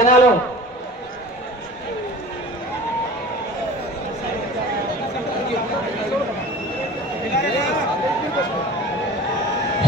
జనాలు.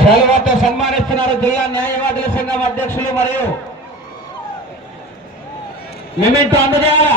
శాలువాతో సన్మానిస్తున్నారు జిల్లా న్యాయవాదుల సంఘం అధ్యక్షులు మరియు మెమెంటో అందజేయాల.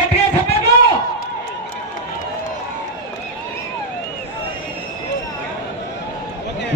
గట్టిగా చెప్పారు.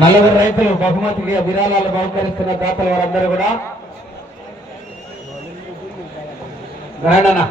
నలుగురు రైతులు బహుమతికి విరాళాలు బహుకరిస్తున్న దాతలు వారందరూ కూడా రాండన్న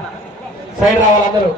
సైడ్ రావాలి. అందరూ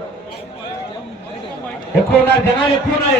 ఎక్కువ ఉన్నారు, జనాలు ఎక్కువ ఉన్నాయి.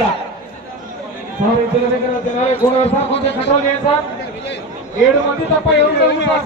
రైతుల దగ్గర జనాలు ఎక్కువ ఉన్నారు సార్, కొంచెం కంట్రోల్ చేయండి సార్. 7 మంది తప్ప ఎవరు లేరు సార్.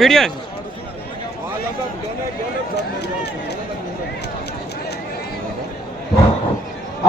వీడియో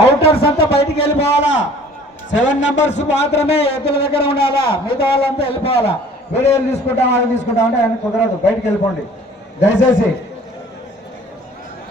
అవుటర్స్ అంతా బయటికి వెళ్ళిపోవాలా. 7 నంబర్స్ మాత్రమే ఎద్దుల దగ్గర ఉండాలా, మిగతా వాళ్ళంతా వెళ్ళిపోవాలా. వీడియోలు తీసుకుంటాం అది తీసుకుంటాం అంటే ఆయన కుదరదు, బయటికి వెళ్ళిపోండి దయచేసి.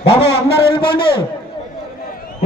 బాబు అందరూ వెళ్ళిపోండి,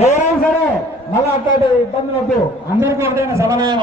ఎవరైనా సరే. మళ్ళీ అట్లాంటి ఇబ్బందులు వద్దు, అందరికీ ఒకటైనా సమన్వయం.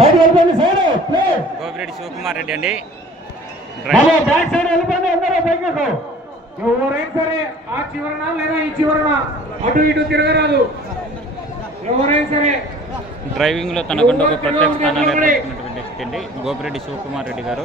బయట వెళ్ళిపోండి సైడ్. గోపిరెడ్డి శివకుమార్ రెడ్డి అండి. బ్యాక్ సైడ్ వెళ్ళిపోండి అందరూ పైకి. ఎవరైనా సరే ఆ చివరన లేదా ఈ చివరన అటు ఇటు తిరగరాదు. ఎవరైనా సరే డ్రైవింగ్ లో తనకంటూ ఒక ప్రత్యేక స్థానాన్ని ఏర్పడుతున్నటువంటి వ్యక్తి అండి గోపిరెడ్డి శివకుమార్ రెడ్డి గారు.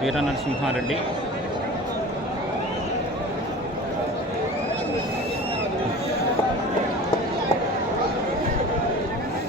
వీర నరసింహారెడ్డి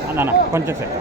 అన్న కొంచెం సార్.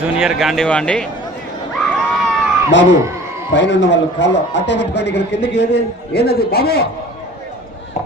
జూనియర్ గాంధీవా అండి. బాబు పైన ఉన్న వాళ్ళు కాళ్ళు అట్టే పెట్టుకోండి. ఇక్కడ కిందకి ఏంటది బాబు?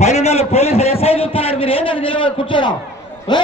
పైన వాళ్ళు పోలీసులు ఎస్ఐ చూస్తున్నాడు, మీరు ఏంటని నిలబడి కూర్చోడం.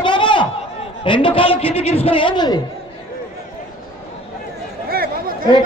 బాబు 2 కాళ్ళు కిందికి తీసుకొని ఏంటది? 2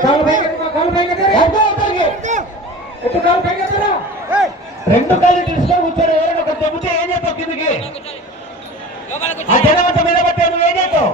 కాళ్ళు తీసుకొని కూర్చోడు. ఎవరైనా ఒక తగ్గితే ఏం చేస్తావు? కిందికి ఆ జనమంతా మీద పట్టే నువ్వు ఏం చేస్తావు?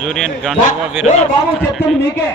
జూనియర్ గాంధీవా వీర బాబు చెప్తాను మీకే.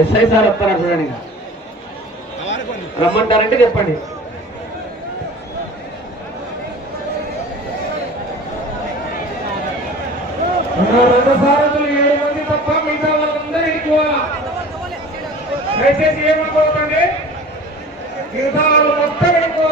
ఎస్ఐ సార్ వస్తారా చూడండి, రమ్మంటారంటే చెప్పండి. రెండు సారథులు 7 మంది తప్ప మిగతా వాళ్ళందరూ ఎక్కువ. దయచేసి ఏమనుకోకండి, మిగతా వాళ్ళు మొత్తం ఎక్కువ.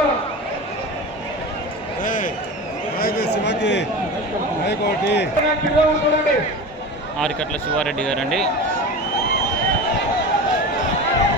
ఆరికట్ల శివారెడ్డి గారండి.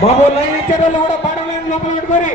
బాబు లైన్ ఇచ్చారు కూడా బార్డర్ లైన్ లోపల పెట్టుకోరి.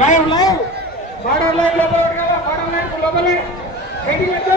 లైవ్ బార్డర్ లైన్ లోపల పెట్టుకోవాలి. బార్డర్ లైన్ లోపల బయటికి పెట్టు.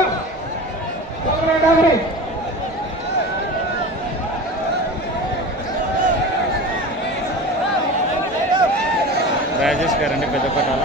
రాజేష్ గారండి పెద్దపట్టాల.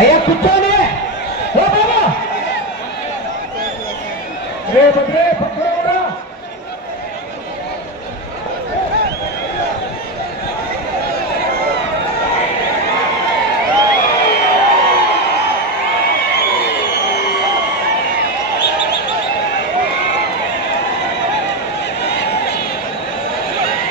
అయ్యా కూర్చోండి.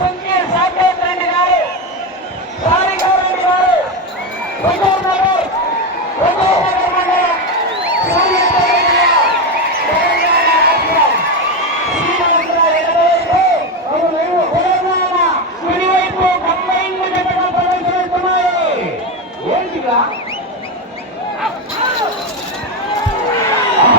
సుంకీ సాకేత్ రెడ్డి గారు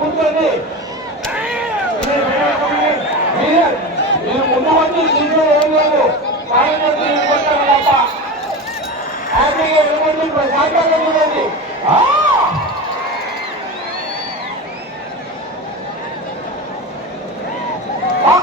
కూర్చోండి. మీరు ముందు వచ్చి దీంట్లో ఏం లేదు, సాయంత్రం కొట్టారు తప్ప హ్యాపీగా వెళ్ళండి, ప్రశాంతంగా చూడండి.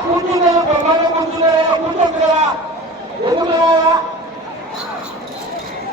కూర్చుందా బ్రహ్మాండ కూర్చున్నారా, కూర్చోండి కదా, ఎందుకు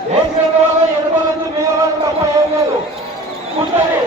వేసిన వల్ల ఎదుటి మీద తప్ప ఏం లేదు, కూర్చోండి.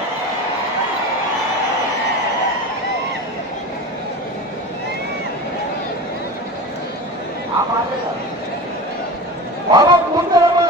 బాబా కూర్చోమ్మా,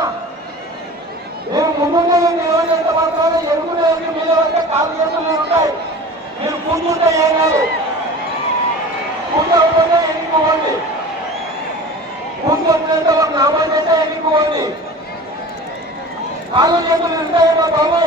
మీరు ముందుంటే నిలబడినంత మాత్రాన ఎదుగునేది మీద వస్తే కాలు చేతులు ఉంటాయి. మీరు కూర్చుంటే ఏం కాదు, కూర్చోకుండా ఎన్నుకోండి, కూర్చోంటే ఒక నామాలు అయితే ఎన్నుకోండి. కాలు చేతులు ఉంటాయమ్మా బాబు.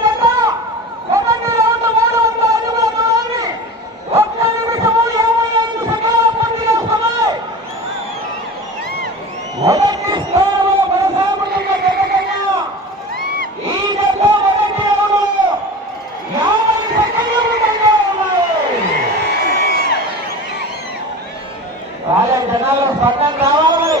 జనాలు స్పందన రావాలి.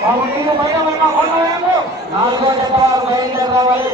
బాబు నీకు పైన కొనవేమో 4వ జత వారు బయలుదేరి రావాలి.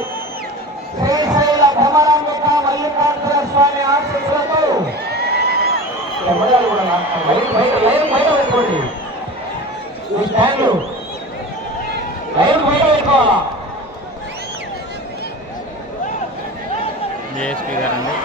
శ్రీశైల భ్రమరాంబిక మల్లికార్జున స్వామి ఆశీస్సులతో బయట పెట్టుకోండి. ఈ స్టాండ్ లైన్ బయట పెట్టుకోవాలా. జేఎస్పీ గారండి.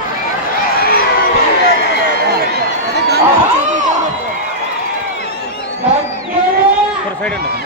సైడ్ ఉండదు.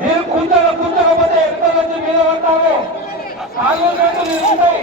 మీరు కూర్చోకపోతే ఎంత మంది మీద పడతారు, కాళ్ళు చేతులు ఉంటాయి.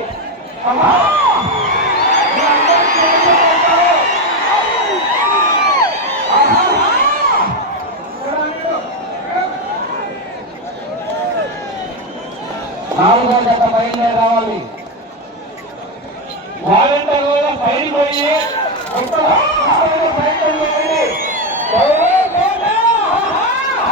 నాలుగో జత బయలుదేరి రావాలి. వాలంటీర్ కూడా సైడ్ పోయి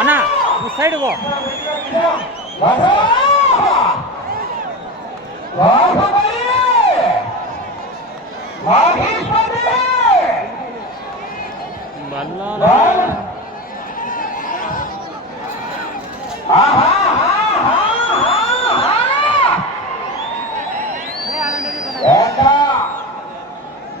అన్నా సైడ్ పో.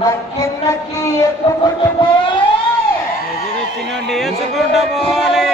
నక్కి ఎత్తుకుంటూ ఎదురొచ్చినండి వేసుకుంటూ పోవాలి.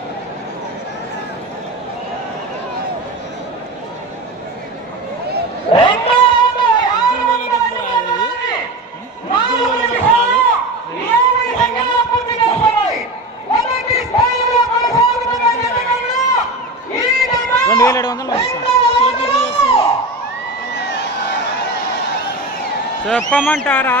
చెప్పమంటారా?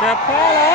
చెప్పాలా?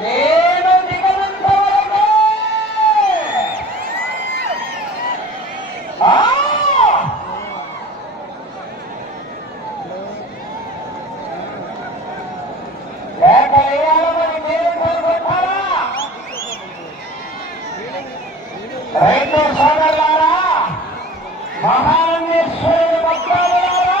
మహానందేశ్వరుడు భక్తులారా,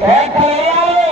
కేకలేయాలి.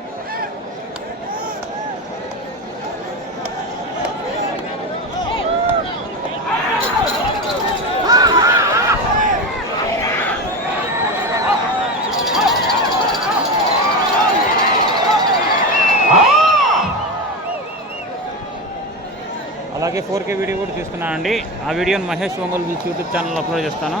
అలాగే 4K వీడియో కూడా తీసుకున్నానండి. ఆ వీడియోని మహేష్ ఒంగోలు బిల్స్ యూట్యూబ్ ఛానల్లో అప్లోడ్ చేస్తాను.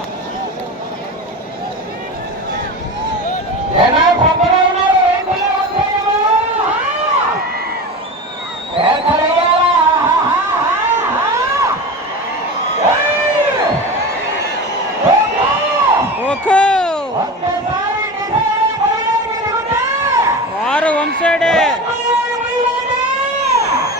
వారు వన్ సైడే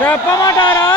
చెప్పమంటారా?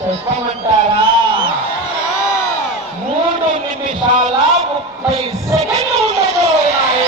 చెప్పమంటారా? 3 నిమిషాల 30 సెకండ్లు ఉన్నాయి.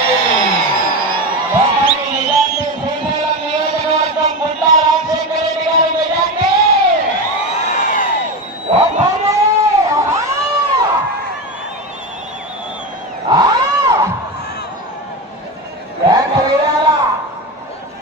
శ్రీశైలం నియోజకవర్గం గుండా రాజశేఖర రెడ్డి గారి మెజార్టీ.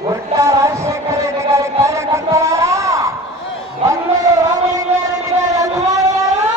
గుండా రాజశేఖర రెడ్డి గారి కార్యకర్తలారా, మల్లూరు రామలింగారెడ్డి గారి అభిమానులారా,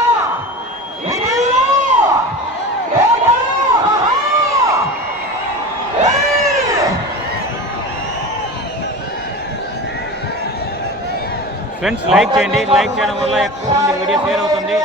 ఫ్రెండ్స్ లైక్ చేయండి. లైక్ చేయడం వల్ల ఎక్కువ మంది వీడియో షేర్ అవుతుంది.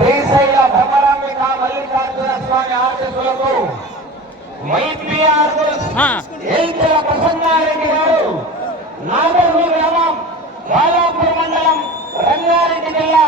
శ్రీశైల బ్రహ్మరాంబిక మల్లికార్జున స్వామి ఆశీస్సులకు ప్రసన్నారెడ్డి గారు, నాగర్హూర్ గ్రామం, బాలాపూర్ మండలం, రంగారెడ్డి జిల్లా,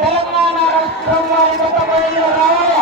తెలంగాణ రాష్ట్రం వారి కొత్త బయలు రావాలి.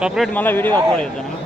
సపరేట్ మళ్ళీ వీడియో అప్లోడ్ చేద్దాను.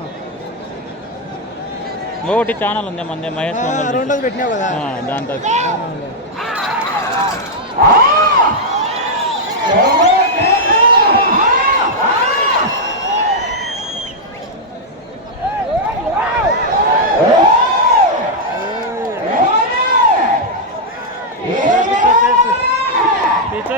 ఒకటి ఛానల్ ఉంది మంది మహేష్ ఒంగోలు పెట్టినావు కదా దాంతో.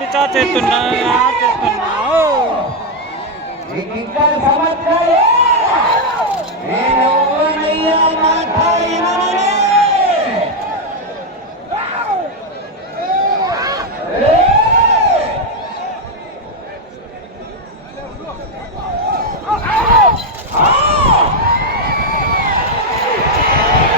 పిచ్చా చేస్తున్నా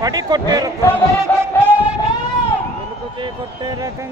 పడి కొట్టే రకం కొట్టే రకం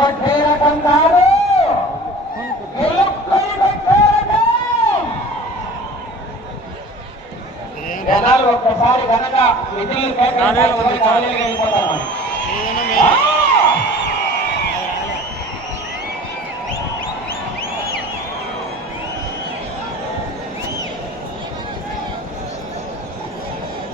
కొట్టే రకం కాదు. జనాలు ఒక్కసారి కనుక విధులు వెళ్ళిపోతారు.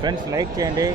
ఫ్రెండ్స్ లైక్ చేయండి.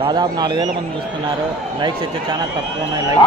దాదాపు 4000 మంది చూస్తున్నారు. లైక్స్ అయితే చాలా తక్కువ ఉన్నాయి. లైక్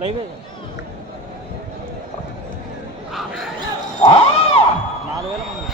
లైవ్ 4000 మంది.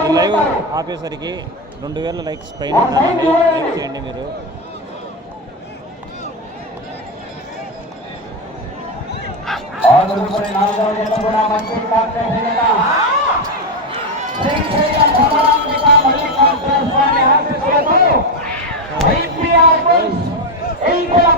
ఈ లైవ్ ఆపేసరికి 2000 లైక్స్ పైన ఉండాలండి. లైక్ చేయండి మీరు.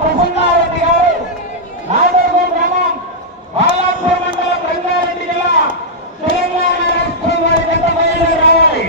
ప్రసన్నారెడ్డి గారు నాగోల్ గ్రామం బాలాపూర్ మండలం రంగారెడ్డి జిల్లా తెలంగాణ రాష్ట్రం వారి జత బయలుదేరి రావాలి.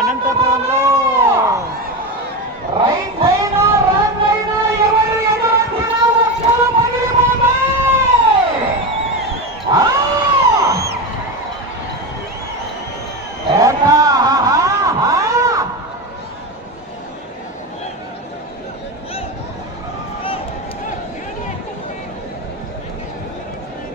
అనంతపురంలో రైట్ అయినా రాంగ్ అయినా ఎవరు ఎదురొచ్చినా ఒక్కరు పగిలిపోతాయి.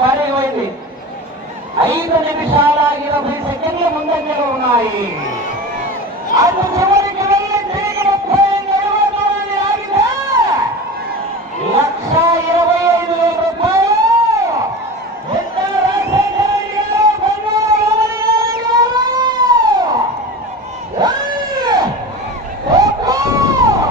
భారీపోయింది. 5 నిమిషాల 20 సెకండ్ల ముందంజలో ఉన్నాయి. అటు చివరికి వెళ్ళి తిరిగి 35 అడుగుల దూరాన్ని ఆగితే 1,25,000 రూపాయలు.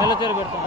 నెలచేరు పెడతాం.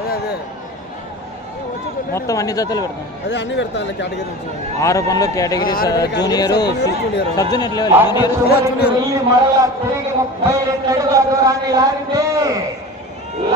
మొత్తం అన్ని జతలు పెడతాం. అదే అన్ని పెడతాను కేటగిరీ నుంచి. 6 పనులు category junior sub junior level junior మరలా తిరిగి 32 అడుగుల దూరాన్ని లాగితే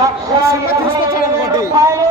1,25,000 రూపాయలు.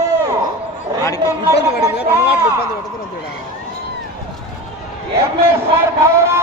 ఎంఎస్ఆర్ కవరా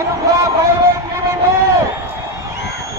ఇన్ఫ్రా ప్రైవేట్ లిమిటెడ్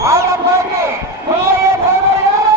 వాళ్ళకి పుల్లయ్య చౌదరి గారు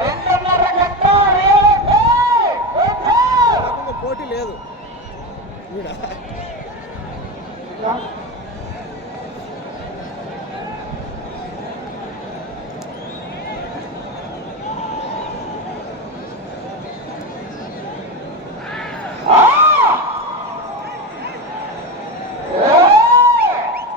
2.5 గంట పోటీ లేదు.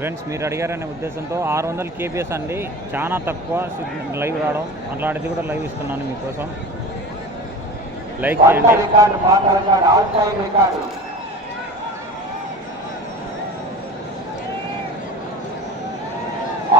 ఫ్రెండ్స్ మీరు అడిగారనే ఉద్దేశంతో 600 KBS అండి, చాలా తక్కువ లైవ్ రావడం. అట్లాంటిది కూడా లైవ్ ఇస్తున్నాను మీకోసం. లైక్ చేయండి.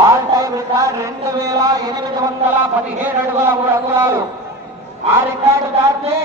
ఆల్ టైమ్ రికార్డు 2817 అడుగుల 3 అంగుళాలు. ఆ రికార్డు దాటితే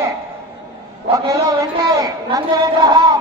1 కిలో వెండి నంది విగ్రహం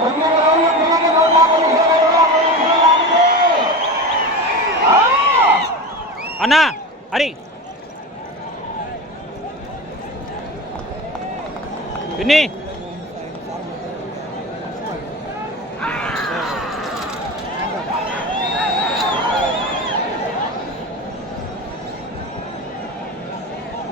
9 రోజులు తిరిగి 117 అడుగుల 3 అంగుళాలు. అన్నా హరి విన్నీ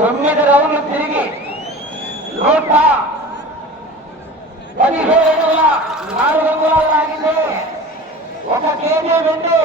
తొమ్మిది రౌండ్లు తిరిగి 117 అడుగుల 4 అంగుళాలు లాగితే 1 కేజీ వెండి.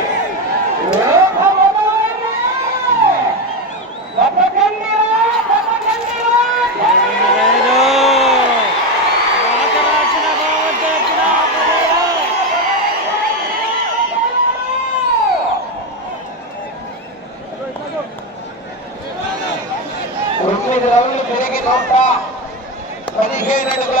తొమ్మిది రౌండ్లు తిరిగి 117 అడుగుల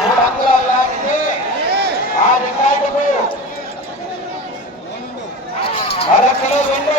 3 అంగుళాలు లాగితే ఆ రికార్డుకు 1 కిలో వెండి.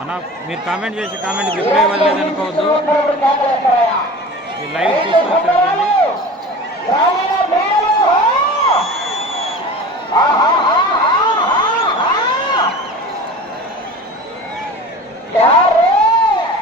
అన్న మీరు కామెంట్ చేసి కామెంట్ రిప్లై ఇవ్వలేదు అనుకోవద్దు. ఈ లైవ్ చూసుకోవచ్చు.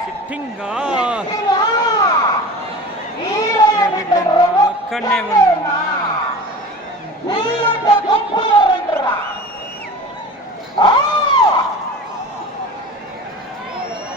సిట్టింగ్ అక్కడనే ఉన్నా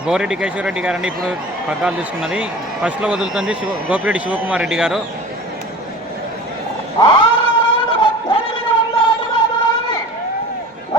గోరెడ్డి కేశవరెడ్డి గారు అండి ఇప్పుడు పగ్గాలు తీసుకున్నది. ఫస్ట్లో వదులుతుంది గోపిరెడ్డి శివకుమార్ రెడ్డి గారు.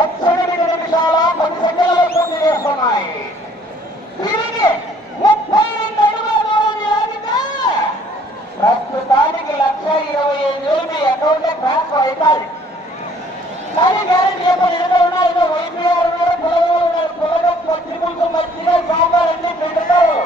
18 నిమిషాల 10 సెకండ్లలో పూర్తి చేస్తున్నాయి. తిరిగి 32 అడుగుల దూరం లాగితే ప్రస్తుతానికి 1,25,000 మీ అకౌంట్ ట్రాన్స్ఫర్ అవుతాయి. కానీ గ్యారెంటీ చెప్పండి, ఎంత ఉన్నారు వైపీఆర్ ఉన్నారు, పొలగలు ఉన్నారు. పొలగం పచ్చి పులుసు మంచిగా సాంబార్ అన్ని పెడతారు.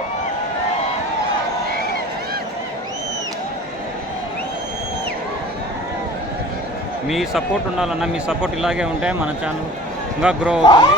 మీ సపోర్ట్ ఉండాలన్న, మీ సపోర్ట్ ఇలాగే ఉంటే మన ఛానల్ ఇంకా గ్రో అవుతుంది.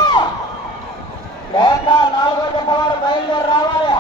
నాలుగో చెప్పవారు బయలుదేరి రావాలి.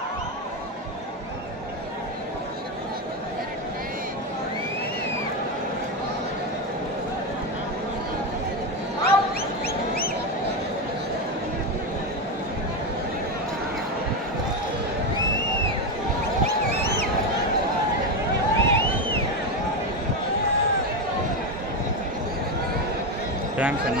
థ్యాంక్స్ అన్న.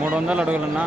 300 అడుగులన్నా.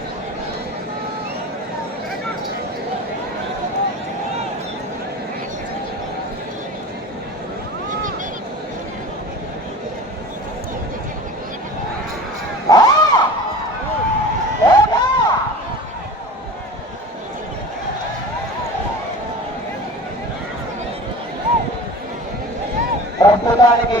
ప్రస్తుతానికి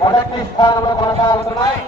మొదటి స్థానంలో కొనసాగుతున్నాయి.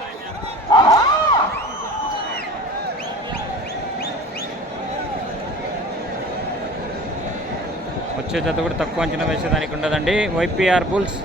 వచ్చే జత కూడా తక్కువ అంచనా వేసేదానికి ఉండదండి. వైపీఆర్ బుల్స్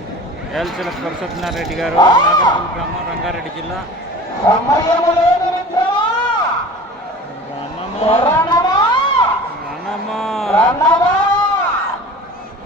ఎల్సిల సత్యనారాయణ గారు, నాగర్పూర్ గ్రామం, రంగారెడ్డి జిల్లా.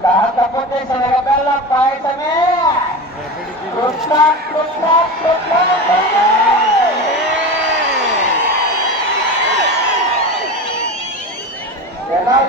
కాకపోతే శనగబెల్ల పాయసమే.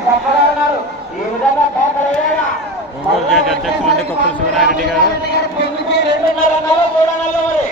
చెప్పగలన్నారు ఈ విధంగా కేకలేనా. ఒంగోలు జాతి అధ్యక్షులు అండి కొప్పుల శివనారెడ్డి గారు. 2.5 నెలలు 3 నెలలు మరి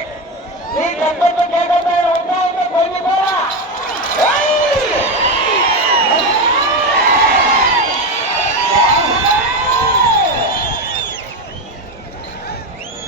ఈ గంటతో కేకలపై ఉంటాయంటే కొన్ని కూడా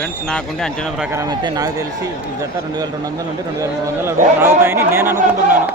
ఫ్రెండ్స్ నాకుండే అంచనా ప్రకారం అయితే నాకు తెలిసి ఈ జత 2200 నుండి 2300 అడుగులు అవుతాయని నేను అనుకుంటున్నాను.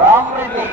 రామరెడ్డి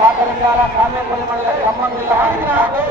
మాతలింగాల కామేపల్లి మండలం ఖమ్మం జిల్లా 2817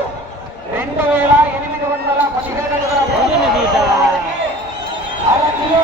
అర కిలో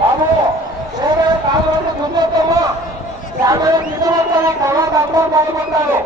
బాబు కాళ్ళు గుంజొద్దమ్మా కెమెరా నిజమంటారా తర్వాత అందరూ బాగుపడతారు.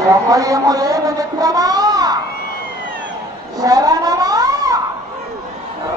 సమయములేని మిత్రమా శరణమా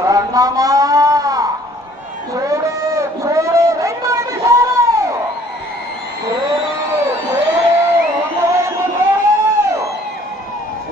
రణమా చూడు చూడు 2 నిమిషాలు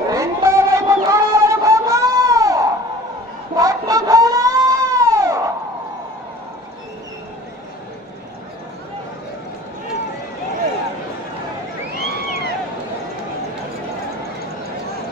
రెండో వైపు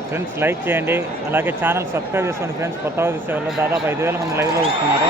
ఫ్రెండ్స్ లైక్ చేయండి, అలాగే ఛానల్ సబ్స్క్రైబ్ చేసుకోండి ఫ్రెండ్స్. కొత్తగా చూసే వాళ్ళు దాదాపు 5000 మంది లైవ్లో చూస్తున్నారు.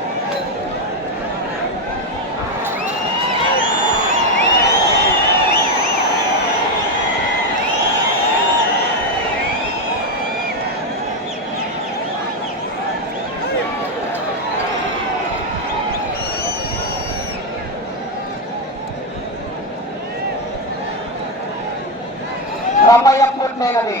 సమయం పూర్తయినది.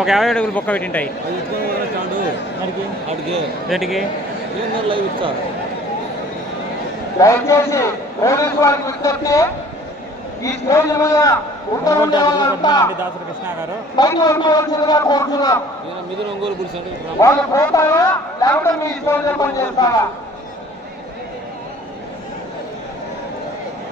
ఒక 50 అడుగులు బొక్క పెట్టింటాయి. రేటుకి దయచేసి పోలీసు వారికి విజ్ఞప్తి, ఈ స్టేజ్ మీద దాసరి కృష్ణ గారు బయట ఉండవలసిందిగా కోరుతున్నాం. వాళ్ళు పోతారా లేకపోతే మీ స్టేజ్ పని చేస్తారా?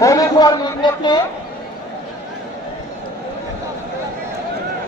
పోలీసు వారికి విజ్ఞప్తి,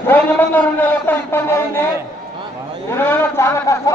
స్టేజ్ మీద ఉండే యొక్క ఇబ్బంది అయింది. ఈరోజు చాలా కష్టం.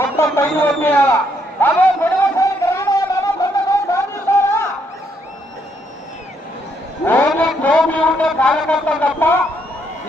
మొత్తం పైన వచ్చేయాలా? ఓన్లీ గోపి ఉండే కార్యకర్త తప్ప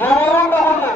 ఎవరు ఉండకూడదు.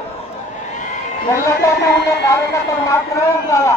తెల్లటోపు ఉండే కార్యకర్తలు మాత్రమే ఉండాలా.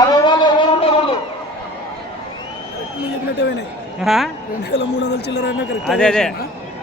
అదే వాళ్ళు ఎవరు ఉండకూడదు. ఆహా. అదే అదే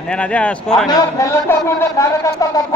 నేను అదే స్కోర్ అని తెల్లటోపు ఉండే కార్యకర్తలు తప్ప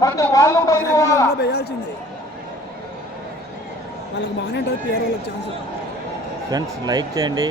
ప్రతి వాళ్ళు బయట పోవాలా. ఫ్రెండ్స్ లైక్ చేయండి,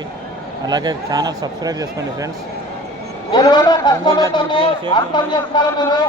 అలాగే ఛానల్ సబ్స్క్రైబ్ చేసుకోండి ఫ్రెండ్స్. ఎవరైనా కష్టపడుతుంది అర్థం చేసుకోవాలి.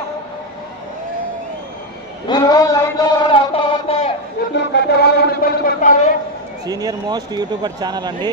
మీరు లైన్లో అవసరం వస్తే ఎదురు కట్టే వాళ్ళు ఇబ్బంది పడతారు. సీనియర్ మోస్ట్ యూట్యూబర్ ఛానల్ అండి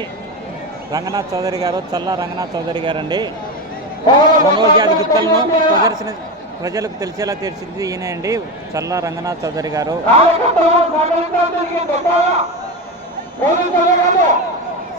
రంగనాథ్ చౌదరి గారు, చల్లా రంగనాథ్ చౌదరి గారు అండి. ఒంగోలు జాతి గిత్తలను ప్రజలకు తెలిసేలా తెరిచింది ఈయన అండి, చల్లా రంగనాథ్ చౌదరి గారు.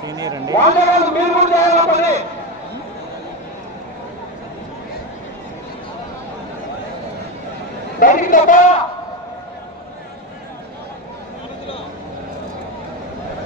సీనియర్ అండి.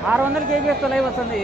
ఆరు 600 KBS తో లైవ్ వస్తుంది.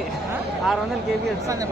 600 KBS వస్తుంది.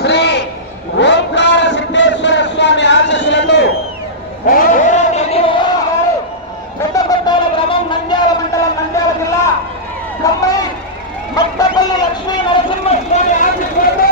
శ్రీ ఓంకార సిద్ధేశ్వర స్వామి ఆశీస్సులతో పెద్దకొట్టాల గ్రామం, నంద్యాల మండలం, నంద్యాల జిల్లా, కంబైన్ మట్టపల్లి లక్ష్మీ నరసింహస్వామి ఆశీస్సులతో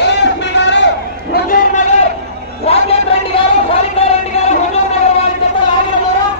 ఏఎస్పీ గారు, హుజూర్ నగర్, రాజేంద్ర రెడ్డి గారు, సారికారెడ్డి గారు, హుజూర్ నగర్ వారి చెప్ప లాగిన దూరం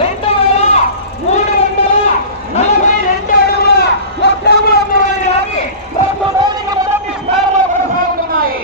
2342 అడుగుల లాగి ప్రస్తుతానికి మొదటి స్థానంలో కొనసాగుతున్నాయి.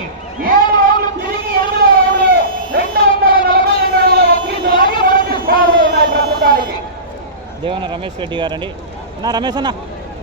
7 రౌండ్లు తిరిగి 8 రౌండ్లు 242 అడుగుల ఒక్కీసు లాగి మొదటి స్థానంలో ఉన్నాయి ప్రస్తుతానికి. దేవన రమేష్ రెడ్డి గారండి. నా రమేష్ అన్న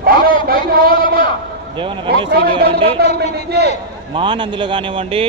బాబు బయట పోవాలమ్మా. దేవన రమేష్ రెడ్డి గారండి. మహానందిలో కానివ్వండి,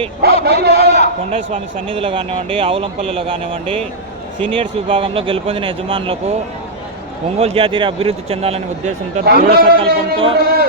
కొండయ్య స్వామి సన్నిధిలో కానివ్వండి, ఆవులంపల్లిలో కానివ్వండి, సీనియర్స్ విభాగంలో గెలుపొందిన యజమానులకు ఒంగోలు జాతి అభివృద్ధి చెందాలనే ఉద్దేశంతో దృఢ సంకల్పంతో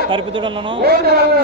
తరిపిదుడలను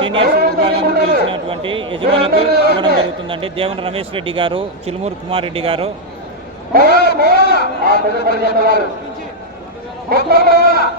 సీనియర్స్ విభాగం గెలిచినటువంటి యజమానులకు ఇవ్వడం జరుగుతుందండి. దేవన రమేష్ రెడ్డి గారు, చిలుమూరు కుమార్ రెడ్డి గారు.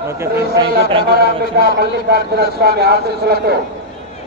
Okay friends, thank you for watching. Mallikarjuna Swamy ఆశీస్సులతో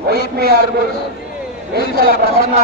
వైపీఆర్ ప్రసన్న